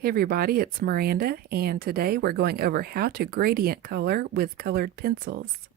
Hey everybody, it's Miranda, and today we're going over how to gradient color with colored pencils.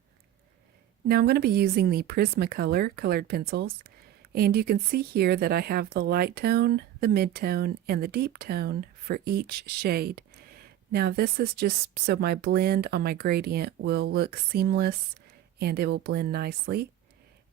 Now I'm going to be using the Prismacolor colored pencils, and you can see here that I have the light tone, the mid-tone, and the deep tone for each shade. Now this is just so my blend on my gradient will look seamless and it will blend nicely.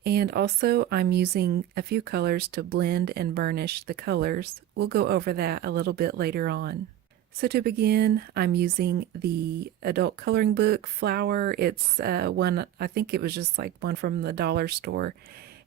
And also I'm using a few colors to blend and burnish the colors. We'll go over that a little bit later on. So to begin, I'm using the adult coloring book Flower. It's one, I think it was just like one from the dollar store.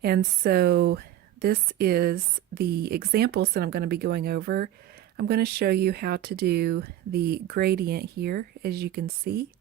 And so this is the examples that I'm going to be going over. I'm going to show you how to do the gradient here, as you can see.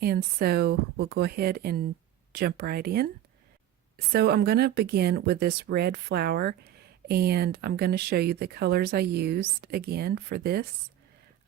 And so we'll go ahead and jump right in. So I'm going to begin with this red flower, and I'm going to show you the colors I used again for this.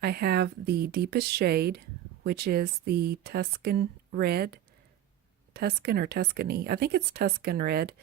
I have the deepest shade, which is the Tuscan red, Tuscan or Tuscany, I think it's Tuscan red,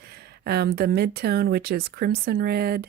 the mid-tone, which is crimson red,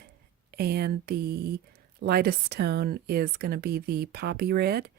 and the lightest tone is going to be the poppy red.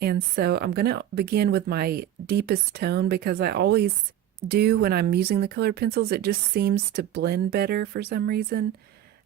And so I'm going to begin with my deepest tone because I always do when I'm using the colored pencils. It just seems to blend better for some reason,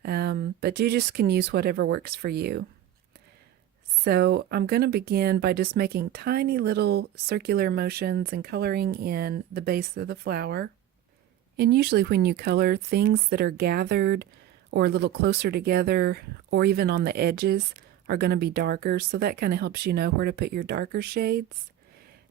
but you just can use whatever works for you. So I'm going to begin by just making tiny little circular motions and coloring in the base of the flower. And usually when you color, things that are gathered or a little closer together or even on the edges are going to be darker, so that kind of helps you know where to put your darker shades.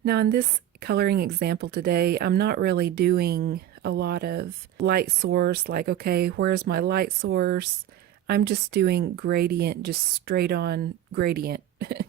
Now in this coloring example today, I'm not really doing a lot of light source, like, okay, where's my light source? I'm just doing gradient, just straight on gradient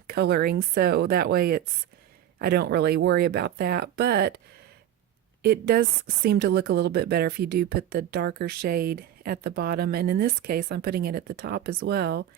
coloring, so that way I don't really worry about that, but it does seem to look a little bit better if you do put the darker shade at the bottom, and in this case I'm putting it at the top as well,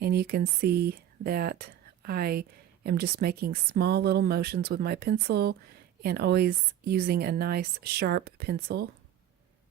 and you can see that I am just making small little motions with my pencil and always using a nice sharp pencil.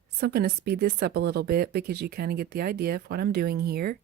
So I'm going to speed this up a little bit because you kind of get the idea of what I'm doing here.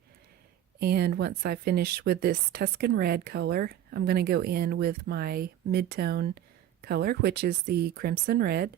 And once I finish with this Tuscan red color, I'm going to go in with my mid-tone color, which is the crimson red.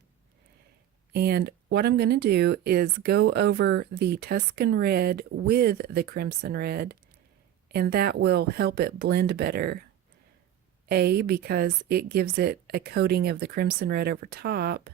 And what I'm going to do is go over the Tuscan red with the crimson red, and that will help it blend better. A, because it gives it a coating of the crimson red over top,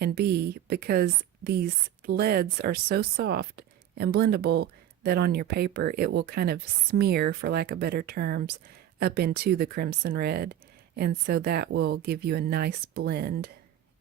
and B, because these leads are so soft and blendable that on your paper it will kind of smear, for lack of better terms, up into the crimson red, and so that will give you a nice blend.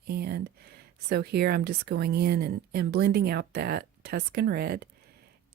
And so here I'm just going in and blending out that Tuscan red.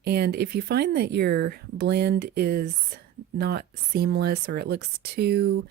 And if you find that your blend is not seamless or it looks too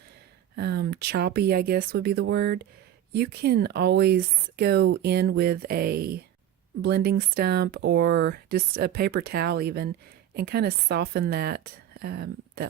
choppy, I guess would be the word, you can always go in with a blending stump or just a paper towel even and kind of soften that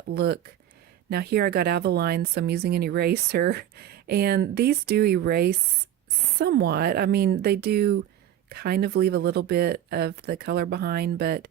look. Now here I got out of the line, so I'm using an eraser, and these do erase somewhat. I mean, they do kind of leave a little bit of the color behind, but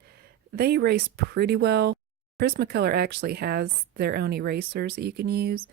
they erase pretty well. Prismacolor actually has their own erasers that you can use,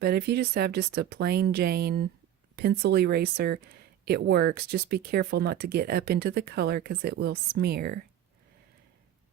but if you just have just a plain Jane pencil eraser, it works. Just be careful not to get up into the color because it will smear.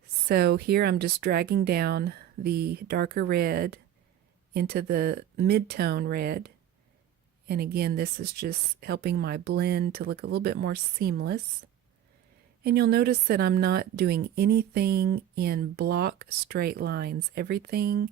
So here I'm just dragging down the darker red into the mid-tone red. And again, this is just helping my blend to look a little bit more seamless. And you'll notice that I'm not doing anything in block straight lines. Everything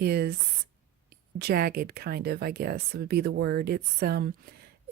is jagged, kind of, I guess would be the word. It's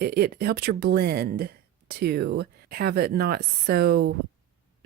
it helps your blend to have it not so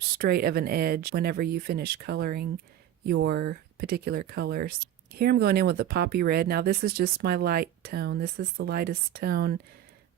straight of an edge whenever you finish coloring your particular colors. Here I'm going in with the poppy red. Now this is just my light tone. This is the lightest tone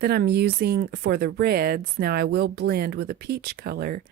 that I'm using for the reds. Now I will blend with a peach color,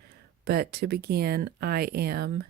but to begin I am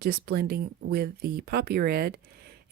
just blending with the poppy red,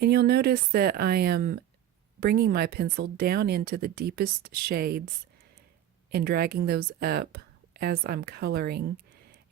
and you'll notice that I am bringing my pencil down into the deepest shades and dragging those up as I'm coloring,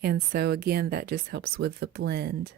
and so again that just helps with the blend.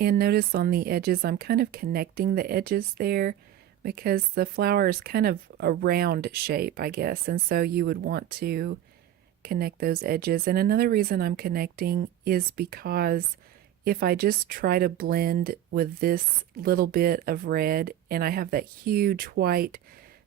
And notice on the edges, I'm kind of connecting the edges there because the flower is kind of a round shape, I guess. And so you would want to connect those edges. And another reason I'm connecting is because if I just try to blend with this little bit of red and I have that huge white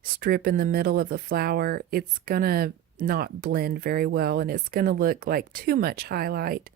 strip in the middle of the flower, it's gonna not blend very well and it's gonna look like too much highlight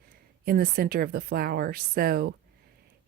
in the center of the flower. So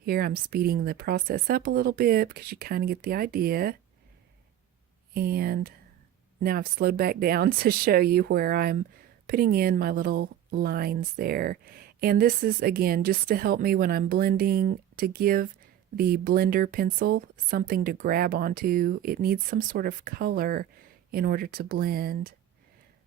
here I'm speeding the process up a little bit because you kind of get the idea. And now I've slowed back down to show you where I'm putting in my little lines there. And this is, again, just to help me when I'm blending, to give the blender pencil something to grab onto. It needs some sort of color in order to blend.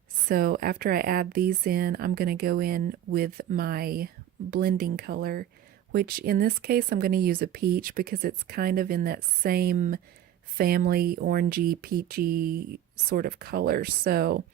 So after I add these in, I'm going to go in with my blending color, which in this case I'm going to use a peach because it's kind of in that same family, orangey, peachy sort of color. So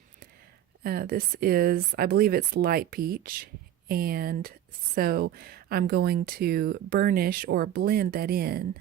this is, I believe it's light peach, and so I'm going to burnish or blend that in.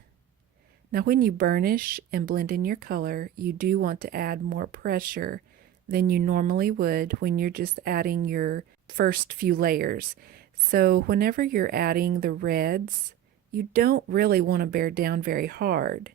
Now when you burnish and blend in your color, you do want to add more pressure than you normally would when you're just adding your first few layers. So whenever you're adding the reds, you don't really want to bear down very hard.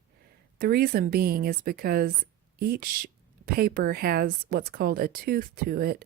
The reason being is because each paper has what's called a tooth to it.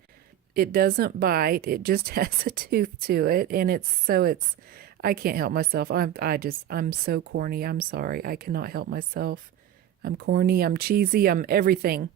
It doesn't bite, it just has a tooth to it, and it's I can't help myself. I'm so corny. I'm sorry. I cannot help myself. I'm corny, I'm cheesy, I'm everything.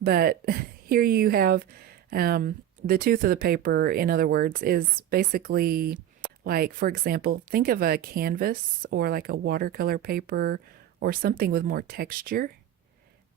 But here you have the tooth of the paper, in other words, is basically like, for example, think of a canvas or like a watercolor paper or something with more texture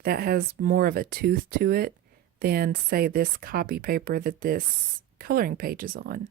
that has more of a tooth to it than, say, this copy paper that this coloring page is on.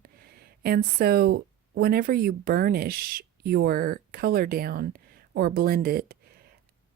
And so whenever you burnish your color down or blend it,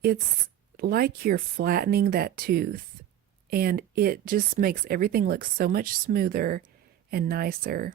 it's like you're flattening that tooth, and it just makes everything look so much smoother and nicer.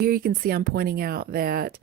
Here you can see I'm pointing out that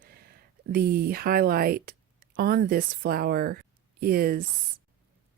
the highlight on this flower is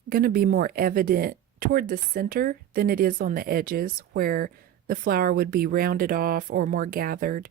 going to be more evident toward the center than it is on the edges, where the flower would be rounded off or more gathered,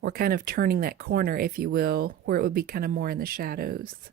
or kind of turning that corner, if you will, where it would be kind of more in the shadows.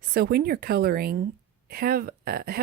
So when you're coloring, have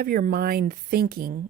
your mind thinking,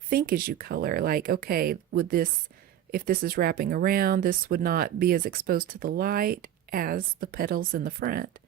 think as you color, like, okay, if this is wrapping around, this would not be as exposed to the light as the petals in the front.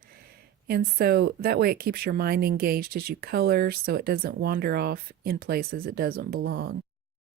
And so that way it keeps your mind engaged as you color, so it doesn't wander off in places it doesn't belong.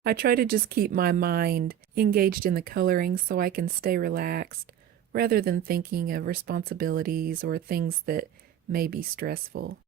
I try to just keep my mind engaged in the coloring so I can stay relaxed rather than thinking of responsibilities or things that may be stressful.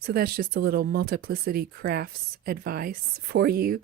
So that's just a little Multiplicity Crafts advice for you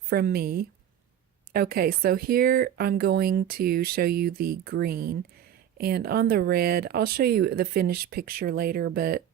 from me. Okay, so here I'm going to show you the green. And on the red, I'll show you the finished picture later, but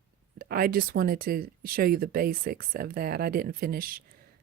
I just wanted to show you the basics of that. I didn't finish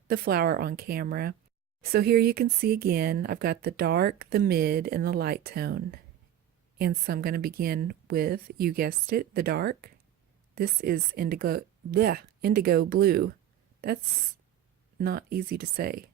the flower on camera. So here you can see again, I've got the dark, the mid, and the light tone. And so I'm going to begin with, you guessed it, the dark. This is indigo blue. That's not easy to say.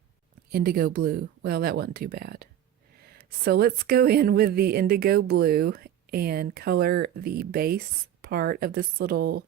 Indigo blue. Well, that wasn't too bad. So let's go in with the indigo blue and color the base part of this little,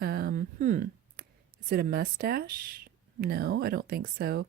is it a mustache? No, I don't think so.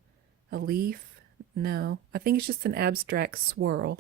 A leaf? No, I think it's just an abstract swirl.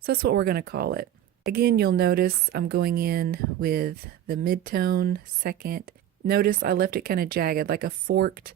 So that's what we're going to call it. Again, you'll notice I'm going in with the mid-tone second. Notice I left it kind of jagged, like a forked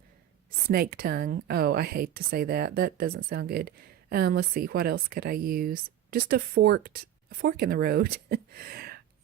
snake tongue. Oh, I hate to say that. That doesn't sound good. Let's see, what else could I use? Just a fork in the road.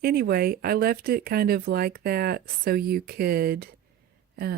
Anyway, I left it kind of like that so you could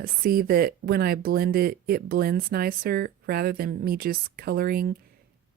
see that when I blend it, it blends nicer rather than me just coloring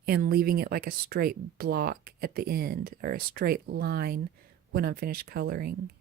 and leaving it like a straight block at the end or a straight line when I'm finished coloring.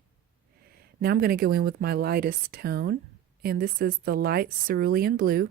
Now I'm going to go in with my lightest tone, and this is the light cerulean blue.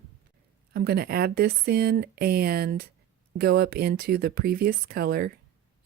I'm going to add this in and go up into the previous color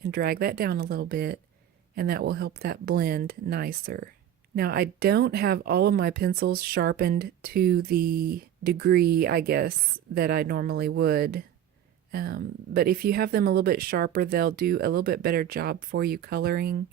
and drag that down a little bit and that will help that blend nicer. Now, I don't have all of my pencils sharpened to the degree, I guess, that I normally would. But if you have them a little bit sharper, they'll do a little bit better job for you coloring.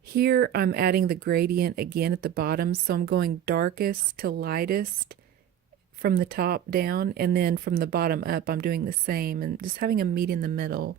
Here, I'm adding the gradient again at the bottom, so I'm going darkest to lightest from the top down, and then from the bottom up, I'm doing the same and just having a meet in the middle.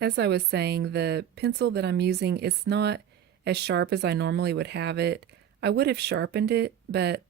As I was saying, the pencil that I'm using is not as sharp as I normally would have it. I would have sharpened it, but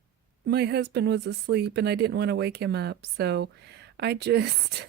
my husband was asleep and I didn't want to wake him up, so I just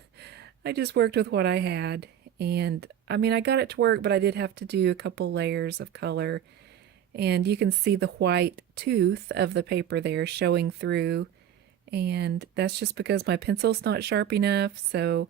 I just worked with what I had. And I mean, I got it to work, but I did have to do a couple layers of color. And you can see the white tooth of the paper there showing through. And that's just because my pencil's not sharp enough. So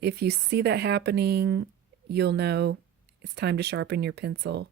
if you see that happening, you'll know it's time to sharpen your pencil.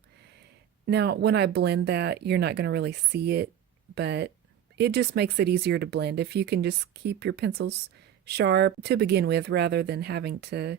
Now, when I blend that, you're not going to really see it, but it just makes it easier to blend if you can just keep your pencils sharp to begin with rather than having to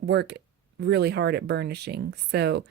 work really hard at burnishing. So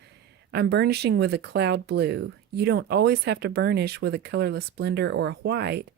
I'm burnishing with a cloud blue. You don't always have to burnish with a colorless blender or a white.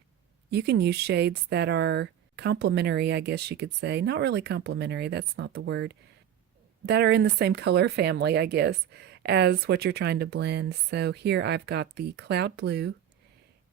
You can use shades that are complementary, I guess you could say. Not really complementary, that's not the word. That are in the same color family, I guess, as what you're trying to blend. So here I've got the cloud blue,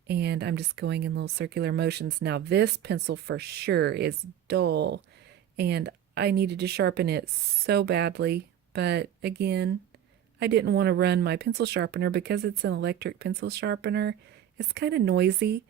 and I'm just going in little circular motions. Now this pencil for sure is dull, and I needed to sharpen it so badly, but again, I didn't want to run my pencil sharpener because it's an electric pencil sharpener. It's kind of noisy.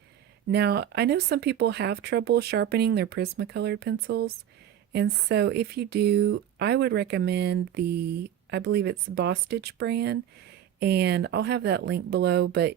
Now, I know some people have trouble sharpening their Prismacolor pencils, and so if you do, I would recommend I believe it's Bostitch brand, and I'll have that link below, but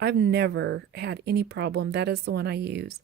I've never had any problem. That is the one I use,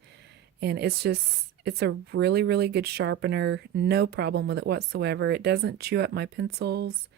and it's a really, really good sharpener. No problem with it whatsoever. It doesn't chew up my pencils,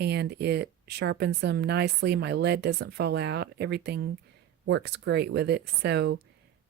and it sharpens them nicely. My lead doesn't fall out. Everything works great with it. So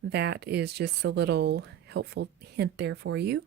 that is just a little helpful hint there for you.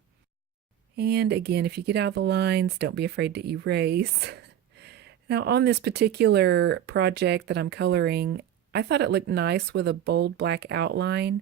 And again, if you get out of the lines, don't be afraid to erase. Now on this particular project that I'm coloring, I thought it looked nice with a bold black outline.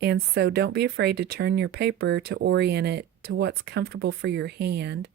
And so don't be afraid to turn your paper to orient it to what's comfortable for your hand,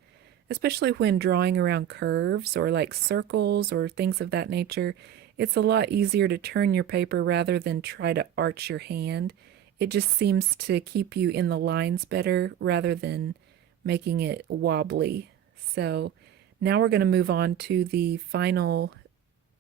especially when drawing around curves or like circles or things of that nature. It's a lot easier to turn your paper rather than try to arch your hand. It just seems to keep you in the lines better rather than making it wobbly. So now we're going to move on to the final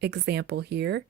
example here.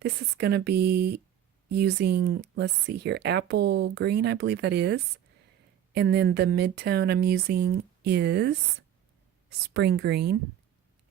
This is going to be using, let's see here, apple green, I believe that is. And then the midtone I'm using is spring green,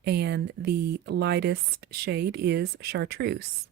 and the lightest shade is chartreuse.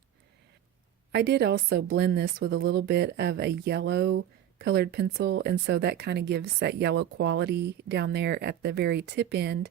I did also blend this with a little bit of a yellow colored pencil, and so that kind of gives that yellow quality down there at the very tip end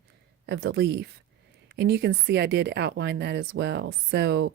of the leaf. And you can see I did outline that as well. So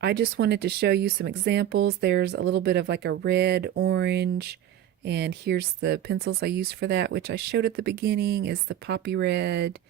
I just wanted to show you some examples. There's a little bit of like a red, orange, and here's the pencils I used for that, which I showed at the beginning is the poppy red,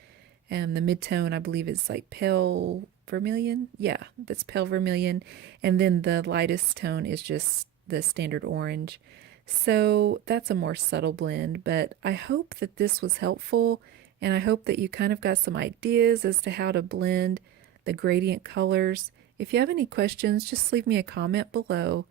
and the midtone I believe is like pale vermilion. Yeah, that's pale vermilion. And then the lightest tone is just the standard orange. So that's a more subtle blend, but I hope that this was helpful, and I hope that you kind of got some ideas as to how to blend the gradient colors. If you have any questions, just leave me a comment below.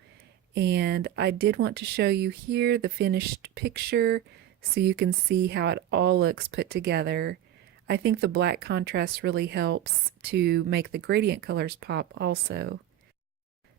And I did want to show you here the finished picture so you can see how it all looks put together. I think the black contrast really helps to make the gradient colors pop also.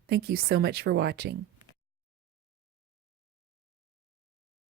Thank you so much for watching.